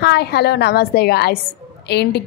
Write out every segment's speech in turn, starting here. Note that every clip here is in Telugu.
హాయ్ హలో నమస్తే గాయ్స్. ఏంటి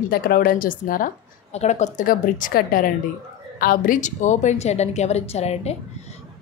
ఇంత క్రౌడ్ అని చూస్తున్నారా? అక్కడ కొత్తగా బ్రిడ్జ్ కట్టారండి. ఆ బ్రిడ్జ్ ఓపెన్ చేయడానికి ఎవరు ఇచ్చారంటే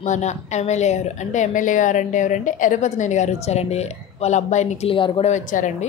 మన ఎమ్మెల్యే గారు. ఎమ్మెల్యే గారు అంటే ఎవరంటే ఎర్రపతినేని గారు వచ్చారండి. వాళ్ళ అబ్బాయి నిఖిల్ గారు కూడా వచ్చారండి.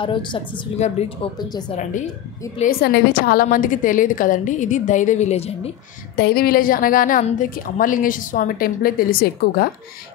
ఆ రోజు సక్సెస్ఫుల్గా బ్రిడ్జ్ ఓపెన్ చేశారండి. ఈ ప్లేస్ అనేది చాలామందికి తెలియదు కదండి. ఇది దైద విలేజ్ అండి. దైద విలేజ్ అనగానే అందరికీ అమరలింగేశ్వర స్వామి టెంపులే తెలుసు ఎక్కువగా.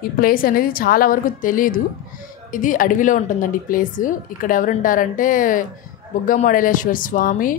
ఈ ప్లేస్ అనేది చాలా వరకు తెలీదు. ఇది అడవిలో ఉంటుందండి ఈ ప్లేస్. ఇక్కడ ఎవరుంటారంటే బుగ్గమడలేశ్వర స్వామి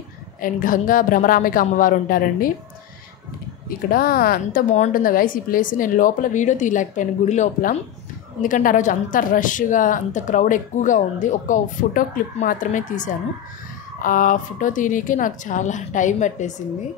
అండ్ గంగా భ్రమరామిక అమ్మవారు ఉంటారండి. ఇక్కడ అంత బాగుంటుందో గైస్ ఈ ప్లేస్. నేను లోపల వీడియో తీయలేకపోయాను గుడి లోపల, ఎందుకంటే ఆ రోజు అంత రష్గా అంత క్రౌడ్ ఎక్కువగా ఉంది. ఒక ఫోటో క్లిప్ మాత్రమే తీశాను. ఆ ఫోటో తీయడానికి నాకు చాలా టైం పట్టేసింది.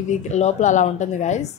ఇది లోపల అలా ఉంటుంది గైస్.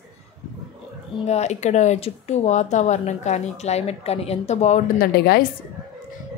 ఇంకా ఇక్కడ చుట్టూ వాతావరణం కానీ క్లైమేట్ కానీ ఎంత బాగుంటుందంటే గైస్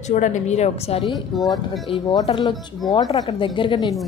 చూడండి మీరే ఒకసారి. ఈ వాటర్ అక్కడ దగ్గరగా నేను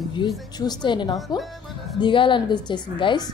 చూస్తేనే నాకు దిగాలనిపించేసింది గైస్.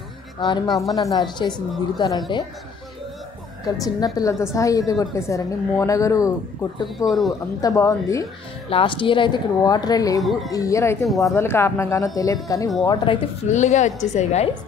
అని మా అమ్మ నన్ను అరిచేసింది దిగుతానంటే. ఇక్కడ చిన్నపిల్లలతో సహా ఈత కొట్టేశారండి. మోనగరు కొట్టుకుపోరు, అంత బాగుంది. లాస్ట్ ఇయర్ అయితే ఇక్కడ వాటరే లేవు. ఈ ఇయర్ అయితే వరదల కారణంగానో తెలియదు కానీ వాటర్ అయితే ఫుల్గా వచ్చేసాయి గైస్.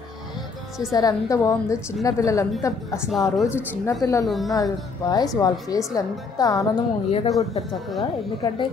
చూసారా అంత బాగుంది. చిన్నపిల్లలు అంతా అసలు ఆ రోజు చిన్నపిల్లలు ఉన్నారు బాయ్స్, వాళ్ళ ఫేస్లో ఎంత ఆనందం ఈత కొట్టారు చక్కగా. ఎందుకంటే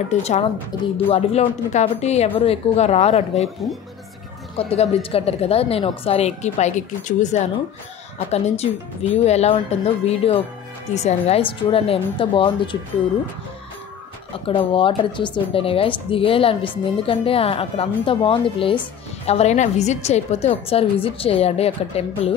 అటు చాలా ఇది అడవిలో ఉంటుంది కాబట్టి ఎవరు ఎక్కువగా రారు అటువైపు. కొత్తగా బ్రిడ్జ్ కట్టారు కదా, నేను ఒకసారి పైకి ఎక్కి చూశాను. అక్కడ నుంచి వ్యూ ఎలా ఉంటుందో వీడియో తీశాను గైస్. చూడండి ఎంత బాగుంది చుట్టూరు. అక్కడ వాటర్ చూస్తుంటేనే గైస్ దిగేయాలనిపిస్తుంది. ఎందుకంటే అక్కడ అంత బాగుంది ప్లేస్. ఎవరైనా విజిట్ చేయకపోతే ఒకసారి విజిట్ చేయండి అక్కడ టెంపుల్.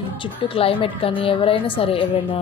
ఈ చుట్టూ క్లైమేట్ కానీ ఎవరైనా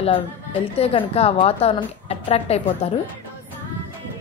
అలా వెళ్తే కనుక ఆ వాతావరణానికి అట్రాక్ట్ అయిపోతారు.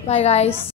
Bye guys.